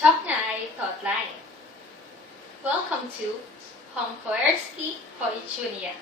Choknai Totline. Welcome to Hongkoerski Hoi Chunia.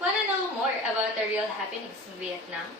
Wanna know more about the real happenings in Vietnam?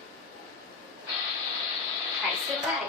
Hai Sư Lai.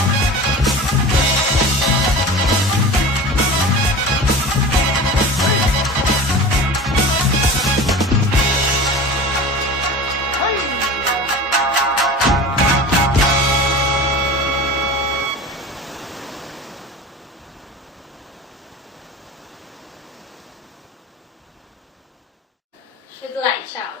Should Lai Chao.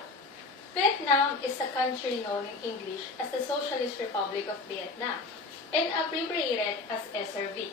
Vietnam is a country known in English as the Socialist Republic of Vietnam and abbreviated as SRV.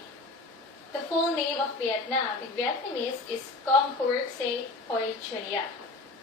The full name of Vietnam in Vietnamese is Con Hoc Se Hoi Chunia.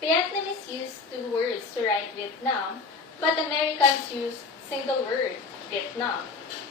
Vietnamese use two words to write Vietnam, but Americans use single word, Vietnam.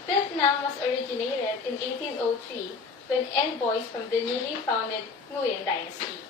Vietnam was originated in 1803 when envoys from the newly founded Nguyen dynasty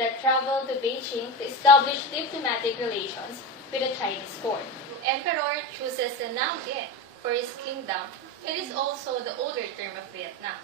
that traveled to Beijing to establish diplomatic relations with the Chinese court. Emperor chooses the Nam Viet for his kingdom. It is also the older term of Vietnam.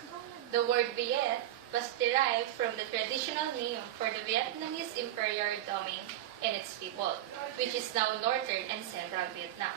The word Viet was derived from the traditional name for the Vietnamese imperial domain and its people, which is now northern and central Vietnam,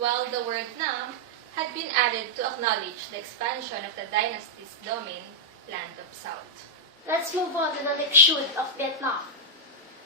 while the word Nam had been added to acknowledge the expansion of the dynasty's domain, Land of South. Let's move on to the Lichud of Vietnam.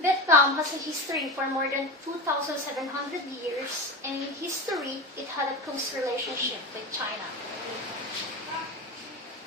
Vietnam has a history for more than 2,700 years, and in history, it had a close relationship with China.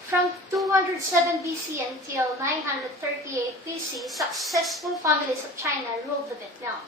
From From 207 BC until 938 BC, successful families of China ruled the Vietnam.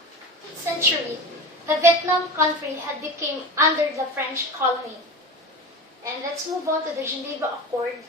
Century, the Vietnam country had become under the French colony. And let's move on to the Geneva Accord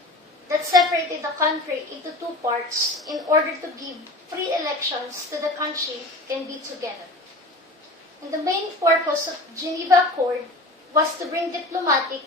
that separated the country into two parts in order to give free elections to the country can be together. And the main purpose of Geneva Accord was to bring diplomatic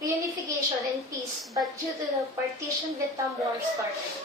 reunification and peace, but due to the partition, Vietnam War started.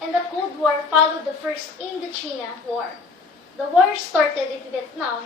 And the Cold War followed the First Indochina War. The war started in Vietnam,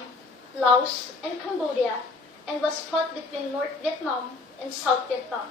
Laos, and Cambodia, and was fought between North Vietnam and South Vietnam.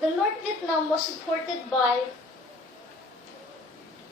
The North Vietnam was supported by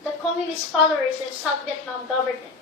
the communist followers in South Vietnam government,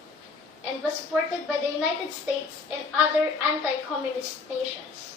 and was supported by the United States and other anti-communist nations.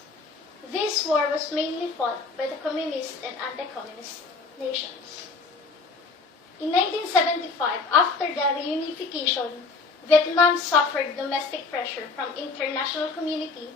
This war was mainly fought by the communist and anti-communist nations. In 1975, after the reunification, Vietnam suffered domestic pressure from international community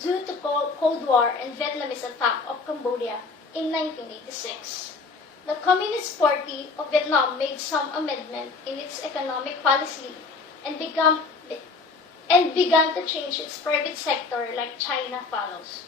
due to Cold War and Vietnamese attack of Cambodia in 1986. The Communist Party of Vietnam made some amendment in its economic policy and began to change its private sector like China follows.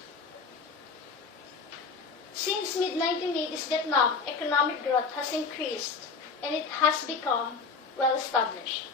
Since mid-1980s, Vietnam economic growth has increased and it has become well established.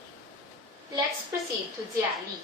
Let's proceed to Dĩa Lì.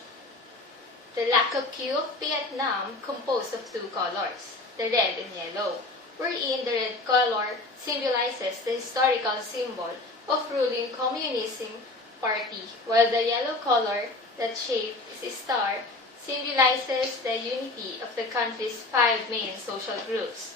The lacquer queue of Vietnam composed of two colors, the red and yellow, wherein the red color symbolizes the historical symbol of ruling Communism Party, while the yellow color, that shape is a star, symbolizes the unity of the country's five main social groups,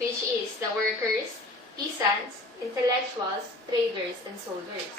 which is the workers, peasants, intellectuals, traders, and soldiers.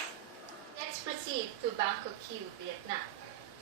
Let's proceed to Bangkok Q, Vietnam.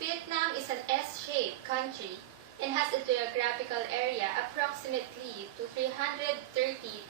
Vietnam is an S-shaped country and has a geographical area approximately to 330,000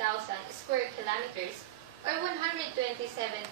square kilometers or 127,000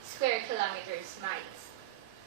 square kilometers miles.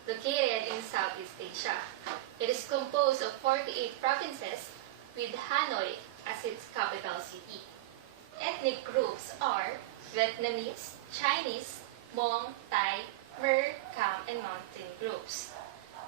Located in Southeast Asia, it is composed of 48 provinces with Hanoi as its capital city. Ethnic groups are Vietnamese, Chinese, Hmong, Thai, Mer, Khmer, and Mountain groups.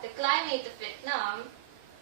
The climate of Vietnam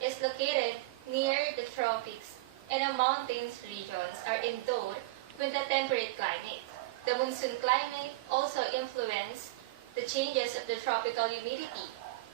is located near the tropics and the mountainous regions are endowed with a temperate climate. The monsoon climate also influences the changes of the tropical humidity.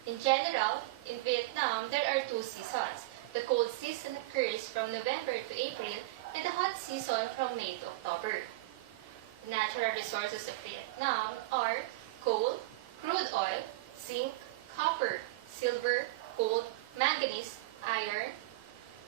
In general, in Vietnam, there are two seasons. The cold season occurs from November to April and the hot season from May to October. The natural resources of Vietnam are coal, crude oil, zinc, copper, silver, gold, manganese, iron,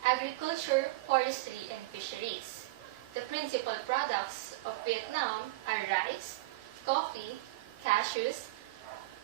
agriculture, forestry, and fisheries. The principal products of Vietnam are rice, coffee, cashews,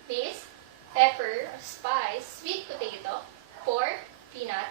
maize, pepper, spice, sweet potato, pork, peanut,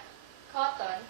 cotton,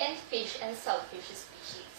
and fish and shellfish species.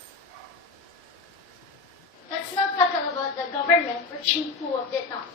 Let's now talk about the government or Chinh Phu of Vietnam.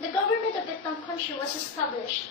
The government of Vietnam country was established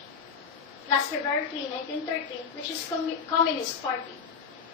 last February 3, 1930, which is Communist Party.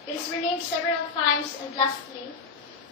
It is renamed several times, and lastly,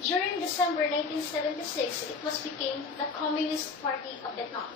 during December 1976, it was became the Communist Party of Vietnam.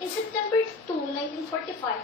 In September 2, 1945,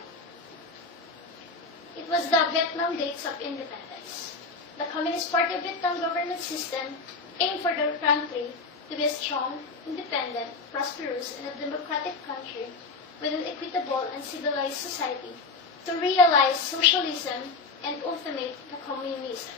it was the Vietnam Dates of Independence. The Communist Party of Vietnam government system aimed for the country to be a strong, independent, prosperous, and a democratic country with an equitable and civilized society to realize socialism and ultimate the communism.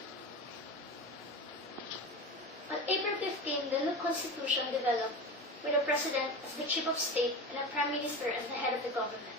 On April 15, the new constitution developed with a president as the chief of state and a prime minister as the head of the government.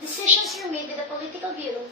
Decisions are made by the political bureau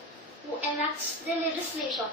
who enacts the legislation,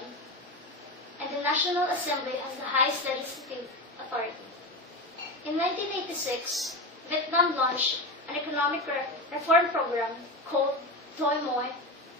and the National Assembly as the highest legislative authority. In 1986, Vietnam launched an economic reform program called Doi Moi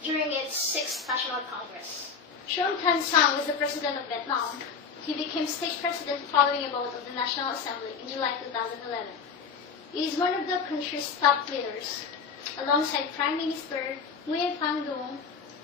during its 6th National Congress. Truong Tan Sang was the president of Vietnam. He became state president following a vote of the National Assembly in July 2011. He is one of the country's top leaders, alongside Prime Minister Nguyen Phan Dung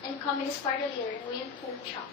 and Communist Party leader Nguyen Phu Trong.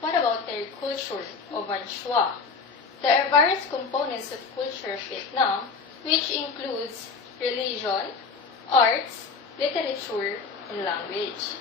What about their culture of Van Chua? There are various components of culture of Vietnam, which includes religion, arts, literature, and language.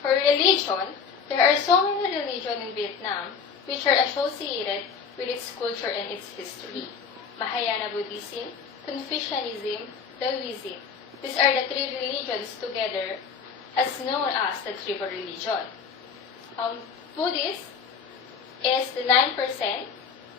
For religion, there are so many religions in Vietnam which are associated with its culture and its history. Mahayana Buddhism, Confucianism, Taoism. These are the three religions together as known as the triple religion. Buddhist is the 9%,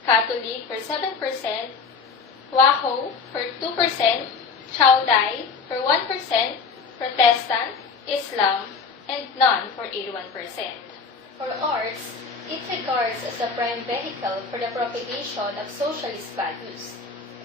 Catholic for 7%, Wahho for 2%, Chao Dai for 1%, Protestant, Islam, and none for 81%. For arts, it regards as the prime vehicle for the propagation of socialist values.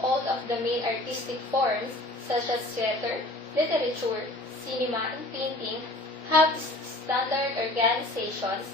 All of the main artistic forms, such as theater, literature, cinema, and painting, have standard organizations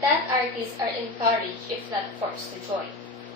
that artists are encouraged, if not forced, to join.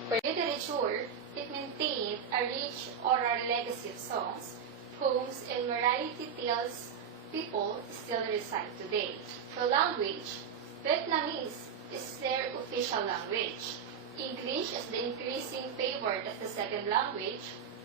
For literature, it maintained a rich oral legacy of songs, poems, and morality tales people still recite today. For language, Vietnamese is their official language. English is the increasing favorite as the second language.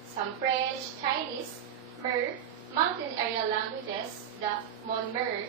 Some French, Chinese, Mer, mountain area languages, the Mon Mer,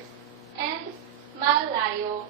and Malayo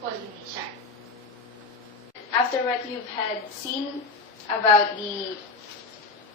Polynesian. After what you've had seen about the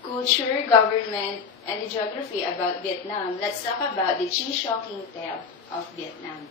culture, government, and the geography about Vietnam, let's talk about the shocking tale of Vietnam.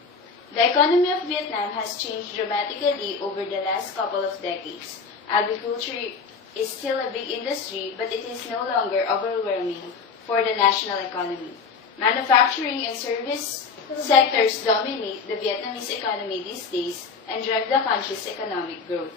The economy of Vietnam has changed dramatically over the last couple of decades. Agriculture is still a big industry, but it is no longer overwhelming for the national economy. Manufacturing and service sectors dominate the Vietnamese economy these days and drive the country's economic growth.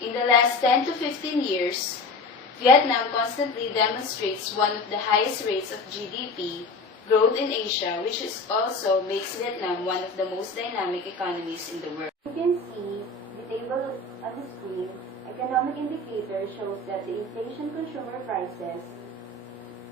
In the last 10 to 15 years, Vietnam constantly demonstrates one of the highest rates of GDP growth in Asia, which also makes Vietnam one of the most dynamic economies in the world. You can see the table on the screen. Economic indicator shows that the inflation consumer prices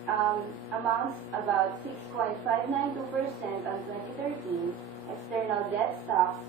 amounts about 6.592% on 2013. External debt stocks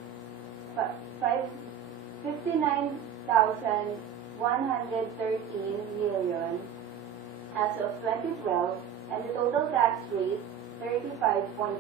59,113 million as of 2012, and the total tax rate 35.2% on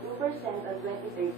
2013.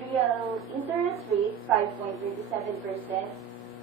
Real interest rate 5.37%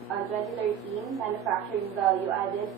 on 2013. Manufacturing value added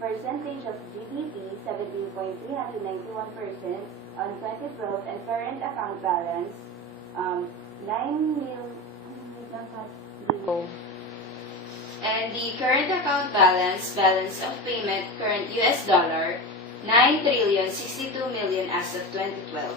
percentage of GDP 17.391% on 2012, and current account balance 9 million. And the current account balance of payment, current US dollar, 9,062,000,000 as of 2012.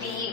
The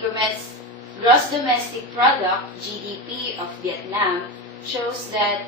gross domestic product, GDP of Vietnam, shows that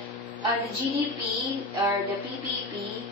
on the GDP or the PPP,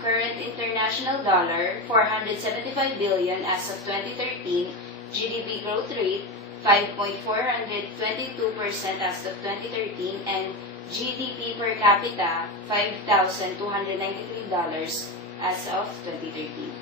current international dollar, 475 billion as of 2013, GDP growth rate 5.422% as of 2013, and GDP per capita $5,293 as of 2013.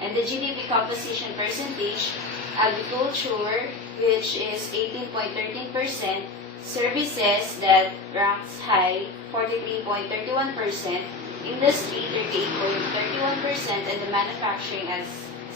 And the GDP composition percentage, agriculture, which is 18.13%, services that ranks high 43.31%, industry 38.31%, and the manufacturing as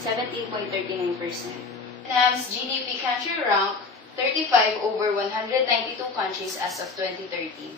17.39%. Vietnam's GDP country rank 35 over 192 countries as of 2013.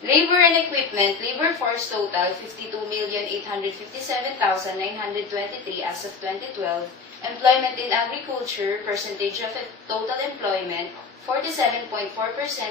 Labor and equipment, labor force total 52,857,923 as of 2012. Employment in agriculture, percentage of total employment 47.4%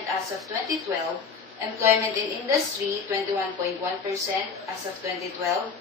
as of 2012. Employment in industry 21.1% as of 2012.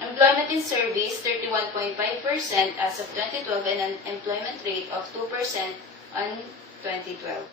Employment in service 31.5% as of 2012, and an employment rate of 2% on 2012.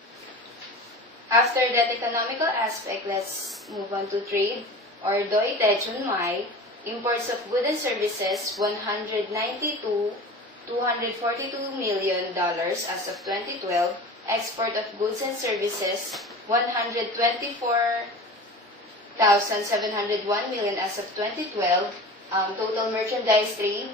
After that economical aspect, let's move on to trade, or Doi Tae Chun Mai. Imports of goods and services, $242 million as of 2012. Export of goods and services, $124,701 million as of 2012. Total merchandise trade,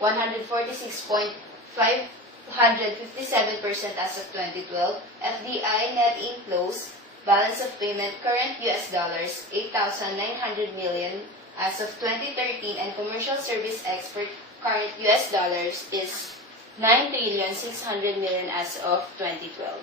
$146.5 157% as of 2012. FDI net inflows, balance of payment, current US dollars, 8,900 million as of 2013, and commercial service export, current US dollars, is 9,600,000,000 as of 2012.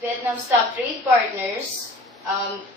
Vietnam's top trade partners,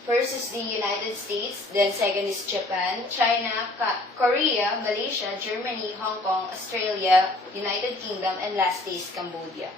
first is the United States, then second is Japan, China, Korea, Malaysia, Germany, Hong Kong, Australia, United Kingdom, and lastly is Cambodia.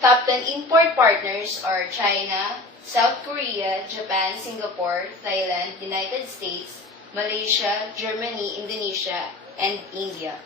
Top 10 import partners are China, South Korea, Japan, Singapore, Thailand, United States, Malaysia, Germany, Indonesia, and India.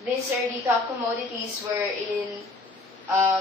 These are the top commodities wherein the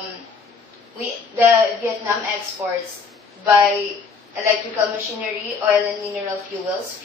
Vietnam exports by electrical machinery, oil and mineral fuels,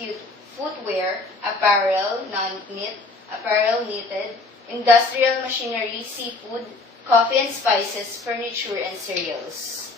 footwear, apparel, non-knit, apparel knitted, industrial machinery, seafood, coffee and spices, furniture, and cereals.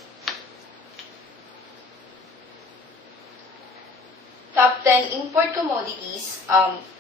Top 10 import commodities,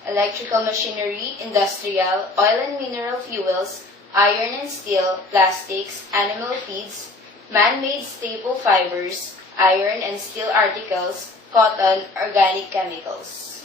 electrical machinery, industrial, oil and mineral fuels, iron and steel, plastics, animal feeds, man-made staple fibers, iron and steel articles, cotton, organic chemicals.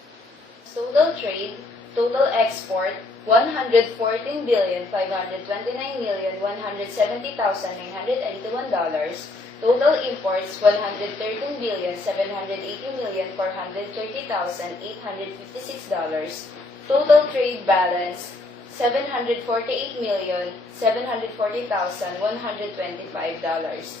Total trade, total export, 114,529,170,981 Total imports, 113,780,430,856 Total trade balance, 748,740,125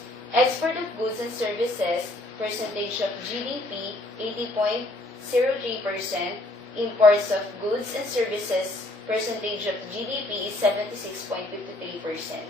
Export of goods and services, percentage of GDP, 80.03%. Imports of goods and services, percentage of GDP is 76.53%.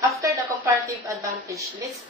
After the comparative advantage, let's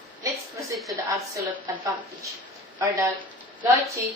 proceed to the absolute advantage, or the Deutsche.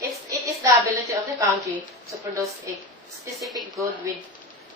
It is the ability of the country to produce a specific good with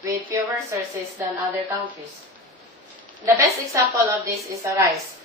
fewer resources than other countries. The best example of this is rice.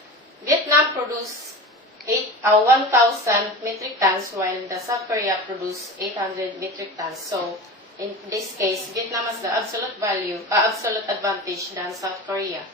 Vietnam produced 1,000 metric tons, while the South Korea produced 800 metric tons. So, in this case, Vietnam has the absolute advantage than South Korea.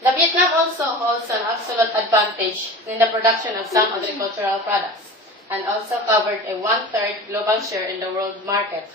The Vietnam also holds an absolute advantage in the production of some agricultural products, and also covered a 1/3 global share in the world market.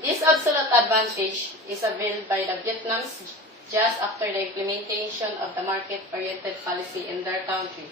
This absolute advantage is availed by the Vietnams just after the implementation of the market-oriented policy in their country.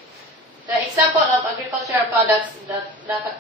The example of agricultural products that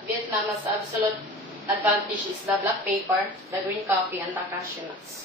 Vietnam has absolute advantage is the black pepper, the green coffee, and the cashew nuts.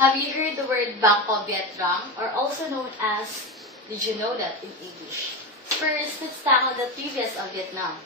Have you heard the word Bangko Vietnam, or also known as Did you know that in English? First, let's tackle the previous of Vietnam.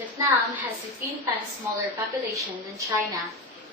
Vietnam has 15 times smaller population than China,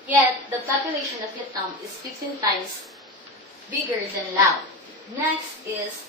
yet the population of Vietnam is 15 times bigger than Laos. Next is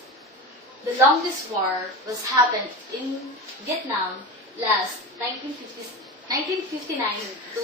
the longest war was happened in Vietnam last 1959 to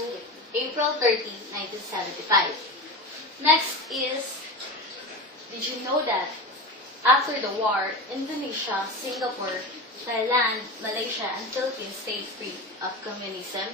April 30, 1975. Next is, did you know that after the war, Indonesia, Singapore, Thailand, Malaysia, and Philippines stayed free of communism?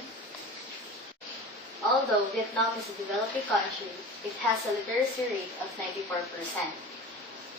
Although Vietnam is a developing country, it has a literacy rate of 94%.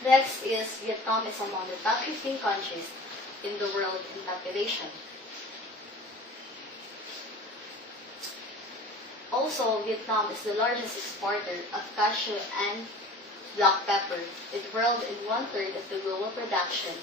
Next is, Vietnam is among the top 15 countries in the world in population. Also, Vietnam is the largest exporter of cashew and black pepper. It whirled in 1/3 of the global production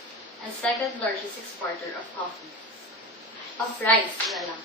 and second largest exporter of coffee. Of rice, lang.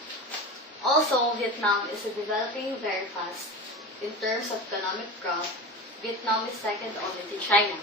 Also, Vietnam is developing very fast. In terms of economic growth, Vietnam is second only to China.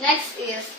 Next is,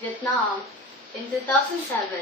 Vietnam, in 2007,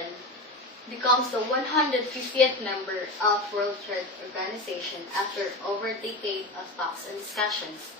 becomes the 150th member of World Trade Organization after over a decade of talks and discussions,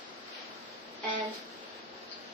and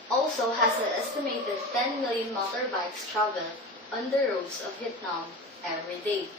also has an estimated 10 million motorbikes travel on the roads of Vietnam every day.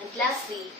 And lastly,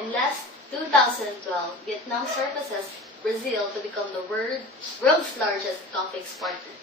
in last 2012, Vietnam surpasses Brazil to become the world's largest coffee exporter.